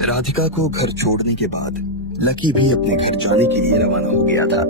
राधिका को घर छोड़ने के बाद लकी भी अपने घर जाने के लिए रवाना हो गया था।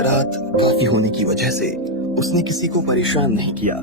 रात काफी होने की वजह से उसने किसी को परेशान नहीं किया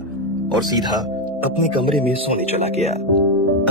और सीधा अपने कमरे में सोने चला गया।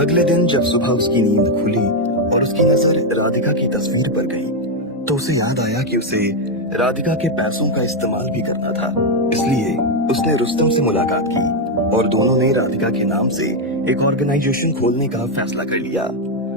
अगले दिन जब सुबह उसकी नींद खुली और उसकी नजर राधिका की तस्वीर पर गई तो उसे याद आया कि उसे राधिका के पैसों का इस्तेमाल भी करना था। इसलिए उसने रुस्तम से मुलाकात की और दोनों ने राधिका के नाम से एक ऑर्गेनाइजेशन खोलने का फैसला कर लिया।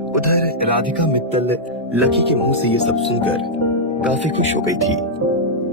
उधर राधिका मित्तल लकी के मुंह से ये सब सुनकर काफी खुश हो गई थी,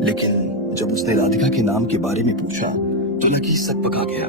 लेकिन जब उसने राधिका के नाम के बारे में पूछा तो लकी सक पका गया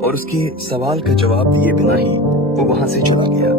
और उसके सवाल का जवाब दिए बिना ही वो वहां से चला गया।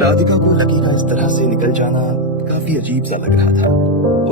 राधिका को लकी का इस तरह से निकल जाना काफी अजीब सा लग रहा था।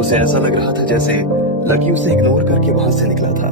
उसे ऐसा लग रहा था जैसे लकी उसे इग्नोर करके वहां से निकला था।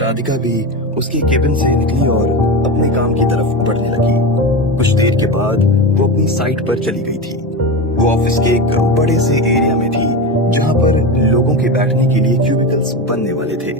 राधिका भी उसकी केबिन से निकली और अपने काम की तरफ बढ़ने लगी। कुछ देर के बाद वो अपनी साइट पर चली गई थी। वो ऑफिस के एक बड़े से एरिया में थी जहां पर लोगों के बैठने के लिए क्यूबिकल्स बनने वाले थे।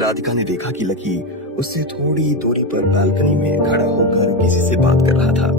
राधिका ने देखा कि लकी उससे थोड़ी दूरी पर बालकनी में खड़ा होकर किसी से बात कर रहा था।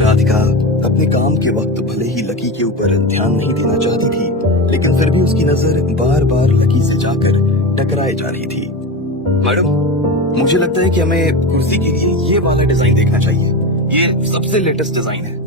राधिका अपने काम के वक्त भले ही लकी के ऊपर ध्यान नहीं देना चाहती थी, लेकिन फिर भी उसकी नजर बार बार लकी से जाकर टकराए जा रही थी। मैडम, मुझे लगता है कि हमें कुर्सी के लिए ये वाला डिजाइन देखना चाहिए। ये सबसे लेटेस्ट डिजाइन है।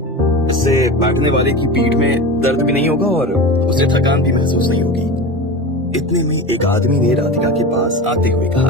इससे बैठने वाले की पीठ में दर्द भी नहीं होगा और उसे थकान भी महसूस नहीं होगी। इतने में एक आदमी ने राधिका के पास आते हुए कहा,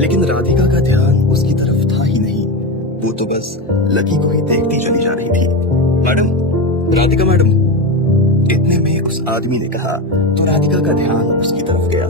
लेकिन राधिका का ध्यान उसकी तरफ था ही नहीं। वो तो बस लकी को ही देखती चली जा रही थी। Madam, Radhika madam. इतने में उस आदमी ने कहा तो राधिका का ध्यान उसकी तरफ गया।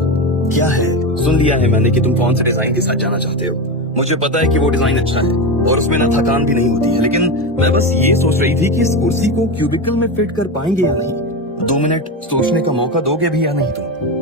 क्या है? सुन लिया है मैंने कि तुम कौन से डिजाइन के साथ जाना चाहते हो। मुझे पता है कि वो डिजाइन अच्छा है और उसमें ना थकान भी नहीं होती है, लेकिन मैं बस ये सोच रही थी कि इस कुर्सी को क्यूबिकल में फिट कर पाएंगे या नहीं। 2 मिनट सोचने का मौका दोगे भी या नहीं तुम?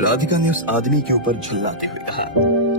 राधिका ने उस आदमी के ऊपर झल्लाते हुए कहा।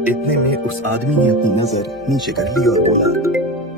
इतने में उस आदमी ने अपनी नजर नीचे कर ली और बोला,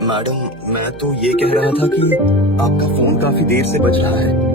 मैडम, मैं तो ये कह रहा था कि आपका फोन काफी देर से बज रहा है।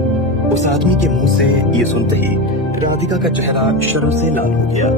उस आदमी के मुंह से ये सुनते ही राधिका का चेहरा शर्म से लाल हो गया।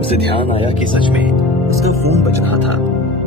उसे ध्यान आया कि सच में उसका फोन बज रहा था।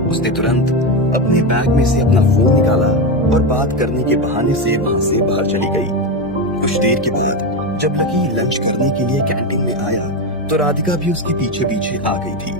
उसने तुरंत अपने बैग में से अपना फोन निकाला और बात करने के बहाने से वहां से बाहर चली गई। कुछ देर के बाद जब लकी लंच करने के लिए कैंटीन में आया तो राधिका भी उसके पीछे पीछे आ गई थी।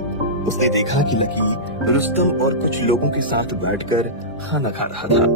उसने देखा कि लकी रुस्तम और कुछ लोगों के साथ बैठकर खाना खा रहा था।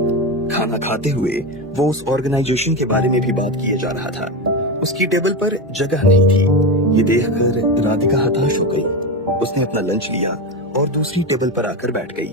खाना खाते हुए वो उस ऑर्गेनाइजेशन के बारे में भी बात किए जा रहा था। उसकी टेबल पर जगह नहीं थी। ये देखकर राधिका हताश हो गई। उसने अपना लंच लिया और दूसरी टेबल पर आकर बैठ गई,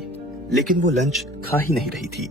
लेकिन वो लंच खा ही नहीं रही थी।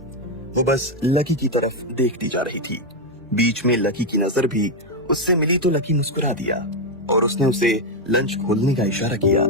वो बस लकी की तरफ देखती जा रही थी। बीच में लकी की नजर भी उससे मिली तो लकी मुस्कुरा दिया और उसने उसे लंच खोलने का इशारा किया।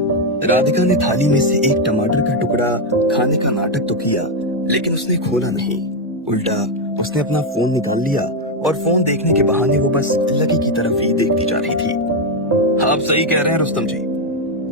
राधिका ने थाली में से एक टमाटर का टुकड़ा खाने का नाटक तो किया, लेकिन उसने खोला नहीं। उल्टा उसने अपना फोन निकाल लिया और फोन देखने के बहाने वो बस लकी की तरफ ही देखती जा रही थी। आप सही कह रहे हैं रुस्तम जी।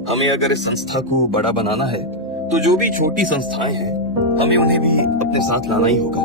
हमें अगर इस संस्था को बड़ा बनाना है तो जो भी छोटी संस्थाएं हैं हमें उन्हें भी अपने साथ लाना ही होगा।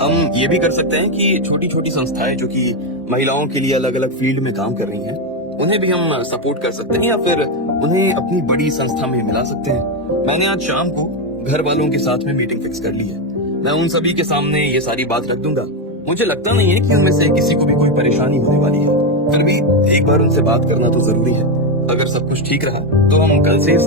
हम ये भी कर सकते हैं कि छोटी छोटी संस्थाएं जो कि महिलाओं के लिए अलग अलग फील्ड में काम कर रही हैं, उन्हें भी हम सपोर्ट कर सकते हैं या फिर उन्हें अपनी बड़ी संस्था में मिला सकते हैं। मैंने आज शाम को घर वालों के साथ में मीटिंग फिक्स कर ली है। मैं उन सभी के सामने ये सारी बात रख दूंगा। मुझे लगता नहीं है कि उनमें से किसी को भी कोई परेशानी होने वाली है। फिर भी एक बार उनसे बात करना तो जरूरी है। अगर सब कुछ ठीक रहा तो हम कल से इस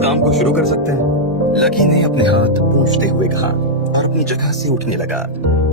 काम को शुरू कर सकते हैं। लकी ने अपने हाथ पूंछते हुए कहा और अपनी जगह से उठने लगा।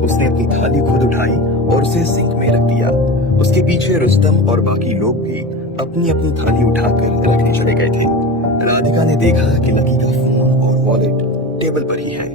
उसने अपनी थाली खुद उठाई और उसे सिंक में रख दिया। उसके पीछे रुस्तम और बाकी लोग भी अपनी अपनी थाली उठाकर रखने चले गए थे। राधिका ने देखा कि लकी का फोन और वॉलेट टेबल पर ही है।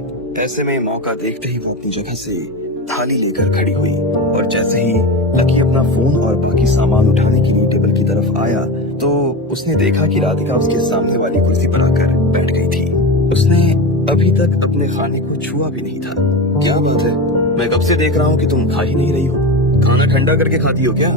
ऐसे में मौका देखते ही वो अपनी जगह से थाली लेकर खड़ी हुई और जैसे ही लकी अपना फोन और बाकी सामान उठाने के लिए टेबल की तरफ आया तो उसने देखा कि राधिका उसके सामने वाली कुर्सी पर आकर बैठ गई थी। उसने अभी तक अपने खाने को छुआ भी नहीं था। क्या बात है? मैं कब से देख रहा हूँ कि तुम खा ही नहीं रही हो। खाना ठंडा करके खाती हो क्या?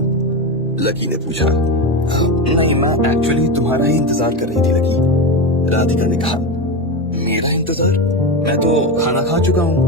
लकी ने पूछा। नहीं, मैं एक्चुअली तुम्हारा ही इंतजार कर रही थी लकी। राधिका ने कहा। मेरा इंतजार? मैं तो खाना खा चुका हूँ।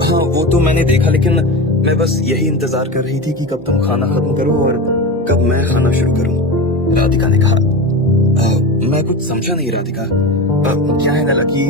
हाँ, वो तो मैंने देखा, लेकिन मैं बस यही इंतजार कर रही थी कि कब तुम खाना खत्म करो और कब मैं खाना शुरू करूँ। राधिका ने कहा। मैं कुछ समझा नहीं राधिका। क्या है ना लकी,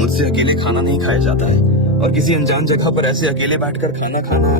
मुझसे अकेले खाना नहीं खाया जाता है और किसी अनजान जगह पर ऐसे अकेले बैठकर खाना खाना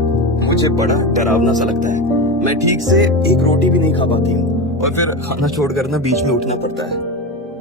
मुझे बड़ा डरावना सा लगता है। मैं ठीक से एक रोटी भी नहीं खा पाती हूँ और फिर खाना छोड़कर ना बीच में उठना पड़ता है।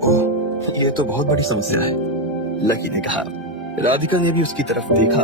ओह, ये तो बहुत बड़ी समस्या है, लकी ने कहा। राधिका ने भी उसकी तरफ देखा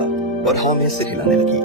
और हाँ में सिर हिलाने लगी।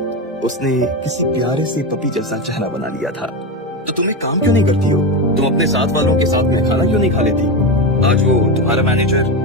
उसने किसी प्यारे से पपी जैसा चेहरा बना लिया था। तो तुम एक काम क्यों नहीं करती हो? तुम अपने साथ वालों के साथ में खाना क्यों नहीं खा लेती? आज वो तुम्हारा मैनेजर।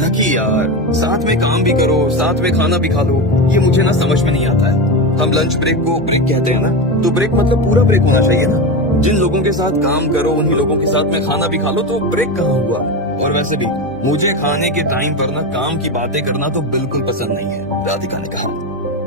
लकी यार, साथ में काम भी करो, साथ में खाना भी खा लो, ये मुझे ना समझ में नहीं आता है। हम लंच ब्रेक को ब्रेक कहते हैं ना, तो ब्रेक मतलब पूरा ब्रेक होना चाहिए ना। जिन लोगों के साथ काम करो उन्हीं लोगों के साथ में खाना भी खा लो, तो ब्रेक कहाँ हुआ? और वैसे भी मुझे खाने के टाइम पर ना काम की बातें करना तो बिल्कुल पसंद नहीं है, राधिका ने कहा।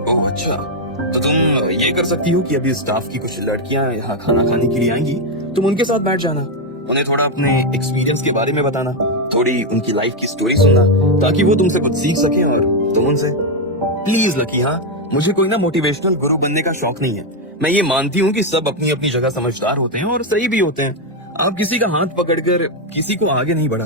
ओह अच्छा, तो तुम ये कर सकती हो कि अभी स्टाफ की कुछ लड़कियां यहाँ खाना खाने के लिए आएंगी, तुम उनके साथ बैठ जाना, उन्हें थोड़ा अपने एक्सपीरियंस के बारे में बताना, थोड़ी उनकी लाइफ की स्टोरी सुनना, ताकि वो तुमसे कुछ सीख सके और तुम उनसे। प्लीज लकी, हाँ, मुझे कोई ना मोटिवेशनल गुरु बनने का शौक नहीं है। मैं ये मानती हूँ कि सब अपनी अपनी जगह समझदार होते हैं और सही भी होते हैं। आप किसी का हाथ पकड़कर किसी को आगे नहीं बढ़ा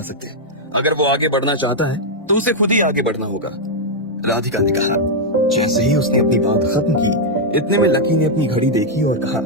सकते। अगर वो आगे बढ़ना चाहता है तो उसे खुद ही आगे बढ़ना होगा, राधिका ने कहा। जैसे ही उसने अपनी बात खत्म की, इतने में लकी ने अपनी घड़ी देखी और कहा,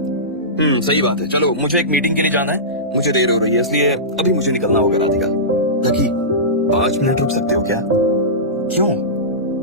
सही बात है, चलो मुझे एक मीटिंग के लिए जाना है, मुझे देर हो रही है, इसलिए अभी मुझे निकलना होगा। राधिका, लकी 5 मिनट रुक सकते हो क्या? क्यों?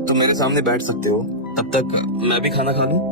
तुम मेरे सामने बैठ सकते हो, तब तक मैं भी खाना खा लूं?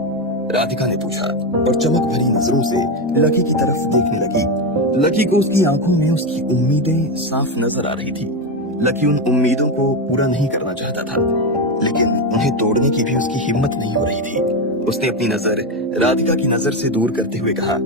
राधिका ने पूछा और चमक भरी नजरों से लकी की तरफ देखने लगी। लकी को उसकी आंखों में उसकी उम्मीदें साफ नजर आ रही थी। लकी उन उम्मीदों को पूरा नहीं करना चाहता था, लेकिन उन्हें तोड़ने की भी उसकी हिम्मत नहीं हो रही थी। उसने अपनी नजर राधिका की नजर से दूर करते हुए कहा,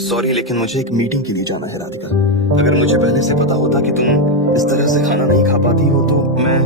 सॉरी, लेकिन मुझे एक मीटिंग के लिए जाना है राधिका। अगर मुझे पहले से पता होता कि तुम इस तरह से खाना नहीं खा पाती हो तो मैं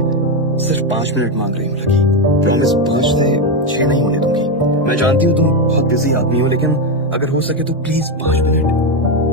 सिर्फ 5 मिनट मांग रही हूँ लकी। प्रॉमिस 5 से 6 नहीं होने दूंगी। मैं जानती हूँ तुम बहुत बिजी आदमी हो, लेकिन अगर हो सके तो प्लीज 5 मिनट,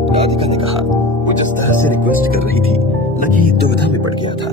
राधिका ने कहा। वो जिस तरह से रिक्वेस्ट कर रही थी, लकी दुविधा में पड़ गया था।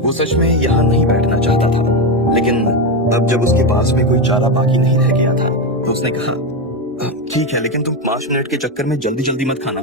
वो सच में यहाँ नहीं बैठना चाहता था, लेकिन अब जब उसके पास में कोई चारा बाकी नहीं रह गया था तो उसने कहा, ठीक है, लेकिन तुम 5 मिनट के चक्कर में जल्दी जल्दी मत खाना,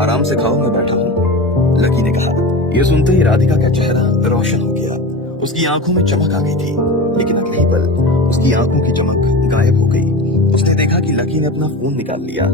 आराम से खाओ, मैं बैठा हूँ, लकी ने कहा। यह सुनते ही राधिका का चेहरा रोशन हो गया। उसकी आंखों में चमक आ गई थी, लेकिन अगले ही पल उसकी आंखों की चमक गायब हो गई। उसने देखा कि लकी ने अपना फोन निकाल लिया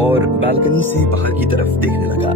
और बालकनी से बाहर की तरफ देखने लगा।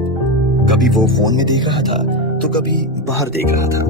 कभी वो फोन में देख रहा था तो कभी बाहर देख रहा था।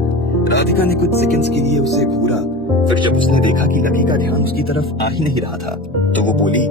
राधिका ने कुछ सेकंड्स के लिए उसे घूरा, फिर जब उसने देखा कि लकी का ध्यान उसकी तरफ आ ही नहीं रहा था तो वो बोली,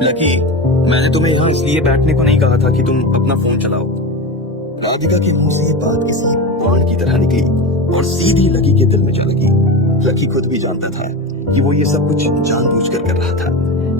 लकी, मैंने तुम्हें यहाँ इसलिए बैठने को नहीं कहा था कि तुम अपना फोन चलाओ। राधिका के मुंह से ये बात किसी बाण की तरह निकली और सीधी लकी के दिल में जा लगी। लकी खुद भी जानता था कि वो ये सब कुछ जानबूझकर कर रहा था,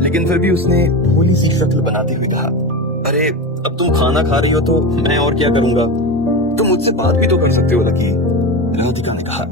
लेकिन फिर भी उसने भोली सी शक्ल बनाते हुए कहा, अरे अब तुम खाना खा रही हो तो मैं और क्या करूंगा, तुम मुझसे बात भी तो कर सकते हो लकी। राधिका ने कहा,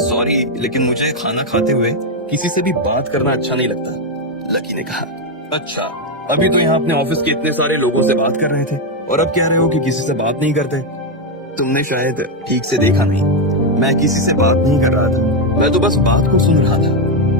सॉरी, लेकिन मुझे खाना खाते हुए किसी से भी बात करना अच्छा नहीं लगता, लकी ने कहा। अच्छा, अभी तो यहाँ अपने ऑफिस के इतने सारे लोगों से बात कर रहे थे और अब कह रहे हो कि किसी से बात नहीं करते। तुमने शायद ठीक से देखा नहीं, मैं किसी से बात नहीं कर रहा था, मैं तो बस बात को सुन रहा था।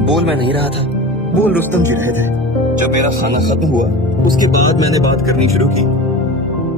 बोल मैं नहीं रहा था, बोल रुस्तम जी रहे थे। जब मेरा खाना खत्म हुआ उसके बाद मैंने बात करनी शुरू की।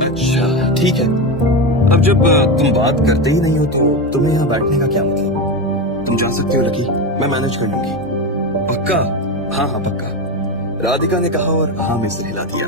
अच्छा ठीक है, अब जब तुम बात करते ही नहीं हो तो तुम्हें यहाँ बैठने का क्या मतलब? तुम जा सकते हो लकी, मैं मैनेज कर लूंगी। पक्का? हाँ हाँ पक्का, राधिका ने कहा और हाँ में सिर हिला दिया।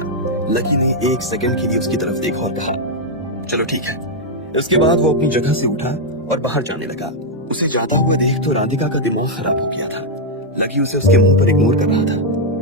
लकी ने 1 सेकंड के लिए उसकी तरफ देखा और कहा, चलो ठीक है। इसके बाद वो अपनी जगह से उठा और बाहर जाने लगा। उसे जाता हुआ देख तो राधिका का दिमाग खराब हो गया था। लकी उसे उसके मुंह पर इग्नोर कर रहा था।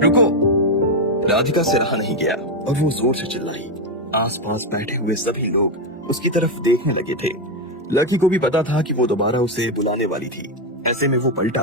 रुको! राधिका से रहा नहीं गया और वो जोर से चिल्लाई। आसपास बैठे हुए सभी लोग उसकी तरफ देखने लगे थे। लकी को भी पता था कि वो दोबारा उसे बुलाने वाली थी। ऐसे में वो पलटा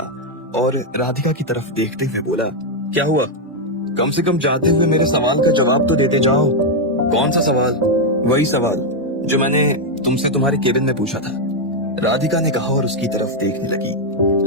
और राधिका की तरफ देखते हुए बोला, क्या हुआ? कम से कम जाते हुए मेरे सवाल का जवाब तो देते जाओ। कौन सा सवाल? वही सवाल जो मैंने तुमसे तुम्हारे केबिन में पूछा था, राधिका ने कहा और उसकी तरफ देखने लगी।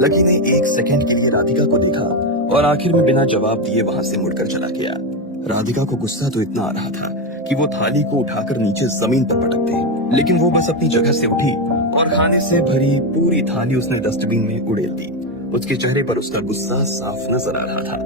लकी ने 1 सेकंड के लिए राधिका को देखा और आखिर में बिना जवाब दिए वहां से मुड़कर चला गया। राधिका को गुस्सा तो इतना आ रहा था कि वो थाली को उठाकर नीचे जमीन पर पटक दे, लेकिन वो बस अपनी जगह से उठी और खाने से भरी पूरी थाली उसने डस्टबिन में उड़ेल दी। उसके चेहरे पर उसका गुस्सा साफ नजर आ रहा था।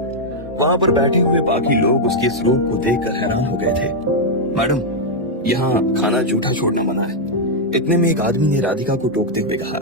वहां पर बैठे हुए बाकी लोग उसके इस रूप को देखकर हैरान हो गए थे। मैडम, यहाँ खाना जूठा छोड़ना मना है। इतने में एक आदमी ने राधिका को टोकते हुए कहा,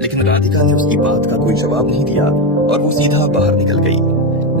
लेकिन राधिका ने उसकी बात का कोई जवाब नहीं दिया और वो सीधा बाहर निकल गई।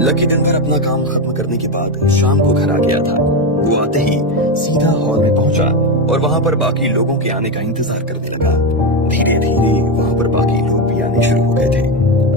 लकी दिन भर अपना काम खत्म करने के बाद शाम को घर आ गया था। वो आते ही सीधा हॉल में पहुंचा और वहां पर बाकी लोगों के आने का इंतजार करने लगा। धीरे धीरे वहां पर बाकी लोग भी आने शुरू हो गए थे।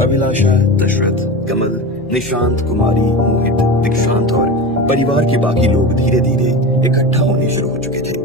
अभिलाषा, दशरथ, कमल, निशांत, कुमारी, मोहित, दीक्षांत और परिवार के बाकी लोग धीरे धीरे इकट्ठा होने शुरू हो चुके थे।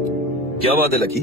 क्या बात है लकी,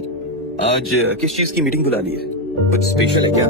आज किस चीज की मीटिंग बुला ली है? कुछ स्पेशल है क्या?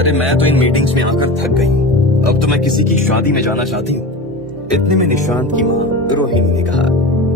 अरे मैं तो इन मीटिंग्स में आकर थक गई हूँ, अब तो मैं किसी की शादी में जाना चाहती हूँ। इतने में निशांत की माँ रोहिणी ने कहा।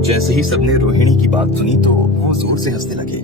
जैसे ही सबने रोहिणी की बात सुनी तो वो जोर से हंसने लगे।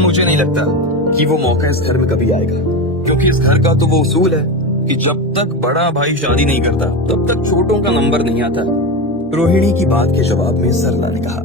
मुझे नहीं लगता कि वो मौका इस घर में कभी आएगा, क्योंकि इस घर का तो वो उसूल है कि जब तक बड़ा भाई शादी नहीं करता तब तक छोटों का नंबर नहीं आता। रोहिणी की बात के जवाब में सरला ने कहा,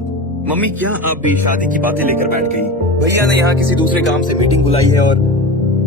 मम्मी क्या आप भी शादी की बातें लेकर बैठ गई? भैया ने यहाँ किसी दूसरे काम से मीटिंग बुलाई है। और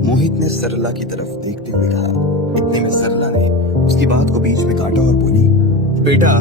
मोहित ने सरला की तरफ देखते हुए कहा। इतने में सरला ने उसकी बात को बीच में काटा और बोली, बेटा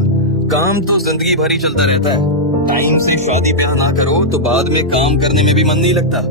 काम तो जिंदगी भर ही चलता रहता है, टाइम से शादी ब्याह ना करो तो बाद में काम करने में भी मन नहीं लगता,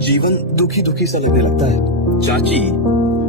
जीवन दुखी दुखी सा लगने लगता है। चाची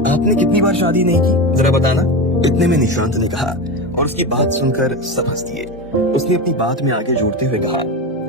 आपने कितनी बार शादी नहीं की, जरा बताना। इतने में निशांत ने कहा और उसकी बात सुनकर सब हंस दिए। उसने अपनी बात में आगे जोड़ते हुए कहा,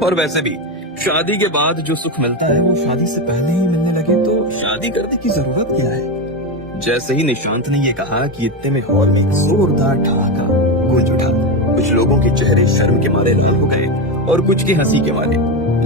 और वैसे भी शादी के बाद जो सुख मिलता है वो शादी से पहले ही मिलने लगे तो शादी करने की जरूरत क्या है? जैसे ही निशांत ने ये कहा कि इतने में हॉल में एक जोरदार ठहाका गूंज उठा। कुछ लोगों के चेहरे शर्म के मारे लाल हो गए और कुछ के हंसी के मारे।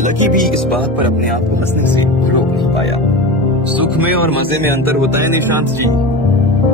लकी भी इस बात पर अपने आप को हंसने से रोक नहीं पाया। सुख में और मजे में अंतर होता है निशांत जी।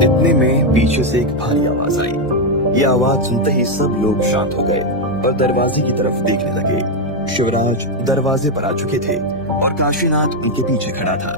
इतने में पीछे से एक भारी आवाज आई। ये आवाज सुनते ही सब लोग शांत हो गए और दरवाजे की तरफ देखने लगे। शिवराज दरवाजे पर आ चुके थे और काशीनाथ उनके पीछे खड़ा था।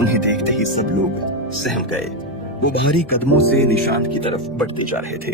उन्हें देखते ही सब लोग सहम गए। वो भारी कदमों से निशांत की तरफ बढ़ते जा रहे थे।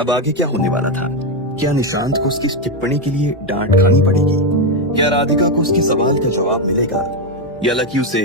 अब आगे क्या होने वाला था? क्या निशांत को उसकी टिप्पणी के लिए डांट खानी पड़ेगी? क्या राधिका को उसके सवाल का जवाब मिलेगा, या लकी उसे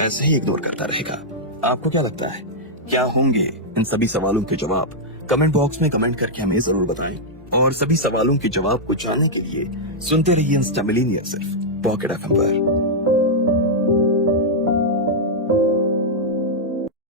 ऐसे ही इग्नोर करता रहेगा? आपको क्या लगता है, क्या होंगे इन सभी सवालों के जवाब? कमेंट बॉक्स में कमेंट करके हमें जरूर बताएं। और सभी सवालों के जवाब को जानने के लिए सुनते रहिए इंस्टा मिलेनियर सिर्फ पॉकेट एफएम पर।